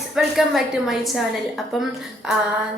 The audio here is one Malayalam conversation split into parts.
Guys, welcome back to my channel. അപ്പം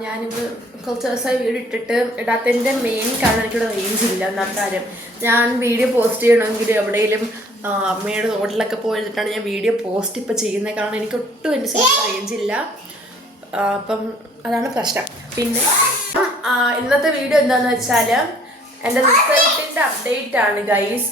ഞാനിപ്പോൾ കുറച്ച് ദിവസമായി വീഡിയോ ഇടാത്തതിൻ്റെ മെയിൻ കാരണം എനിക്കിവിടെ റേഞ്ച് ഇല്ല. എന്നാണ് കാര്യം, ഞാൻ വീഡിയോ പോസ്റ്റ് ചെയ്യണമെങ്കിൽ എവിടെയെങ്കിലും അമ്മയുടെ റോഡിലൊക്കെ പോയിട്ടാണ് ഞാൻ വീഡിയോ പോസ്റ്റ് ഇപ്പോൾ ചെയ്യുന്നത്. കാരണം എനിക്ക് ഒട്ടും എൻ്റെ സമയത്ത് റേഞ്ച് ഇല്ല. അപ്പം അതാണ് പ്രശ്നം. പിന്നെ ഇന്നത്തെ വീഡിയോ എന്താണെന്ന് വെച്ചാൽ എൻ്റെ റിസൾട്ടിൻ്റെ അപ്ഡേറ്റ് ആണ് ഗൈസ്.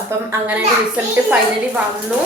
അപ്പം അങ്ങനെ എൻ്റെ റിസൾട്ട് ഫൈനലി വന്നു.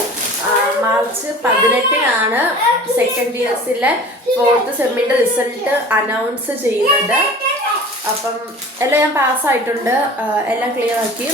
മാർച്ച് 18-നാണ് സെക്കൻഡ് ഇയേഴ്സിലെ 4th സെമ്മിൻ്റെ റിസൾട്ട് അനൗൺസ് ചെയ്യുന്നത്. അപ്പം എല്ലാം ഞാൻ പാസ്സായിട്ടുണ്ട്, എല്ലാം ക്ലിയർ ആക്കി.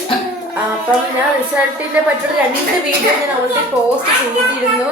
അപ്പം ഞാൻ റിസൾട്ടിനെ പറ്റിയുള്ള 2 വീഡിയോ ഞാൻ ഓൾറെഡി പോസ്റ്റ് ചെയ്തിരുന്നു.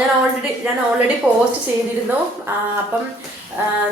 ഞാൻ ഓൾറെഡി പോസ്റ്റ് ചെയ്തിരുന്നു. അപ്പം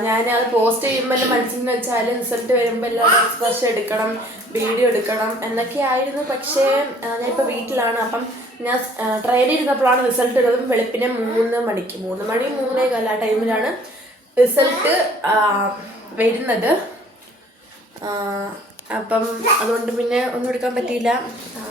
ഞാനത് പോസ്റ്റ് ചെയ്യുമ്പോൾ മനസ്സിൽ വെച്ചാൽ റിസൾട്ട് വരുമ്പോൾ എല്ലാം എക്സ്പ്രഷൻ എടുക്കണം, വീഡിയോ എടുക്കണം എന്നൊക്കെ ആയിരുന്നു. പക്ഷേ ഞാനിപ്പോൾ വീട്ടിലാണ്. അപ്പം ഞാൻ ട്രെയിനിൽ ഇരുന്നപ്പോഴാണ് റിസൾട്ട് വരുന്നത്. വെളുപ്പിനെ 3 മണിക്ക് 3:45 ആ ടൈമിലാണ് റിസൾട്ട് വരുന്നത്. അപ്പം അതുകൊണ്ട് പിന്നെ ഒന്നും എടുക്കാൻ പറ്റിയില്ല,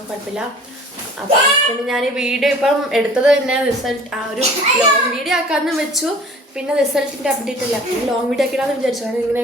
കുഴപ്പമില്ല. അപ്പം പിന്നെ ഞാൻ ഈ വീഡിയോ ഇപ്പം എടുത്തത് തന്നെ റിസൾട്ട് ഒരു ലോങ് വീഡിയോ ആക്കാമെന്ന് വെച്ചു. പിന്നെ റിസൾട്ടിൻ്റെ അപ്ഡേറ്റ് അല്ല, ലോങ് വീഡിയോ ആക്കിയിടാന്ന് വിചാരിച്ചാണ് ഇങ്ങനെ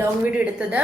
ലോങ് വീഡിയോ എടുത്തത്.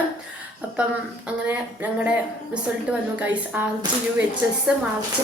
അപ്പം അങ്ങനെ ഞങ്ങളുടെ റിസൾട്ട് വന്നു ഗൈസ്. RGUHS മാർച്ച്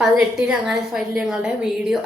18 അങ്ങനെ ഫൈനലി ഞങ്ങളുടെ വീഡിയോ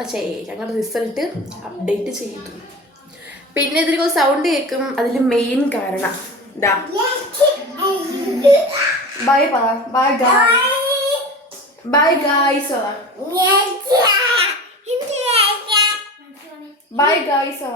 ഞങ്ങളുടെ റിസൾട്ട് അപ്ഡേറ്റ് ചെയ്തു. പിന്നെ ഇതിൽ സൗണ്ട് കേൾക്കും, അതിൽ മെയിൻ കാരണം ഇതാ. ബൈ പറ, bye guys, bye guys, bye guys.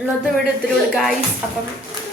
ഇന്നത്തെ വീഡിയോ ഇത്രയുള്ളൂ ഗായ്സ്. അപ്പം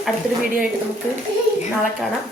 അടുത്തൊരു വീഡിയോ ആയിട്ട് നമുക്ക് നാളെ കാണാം.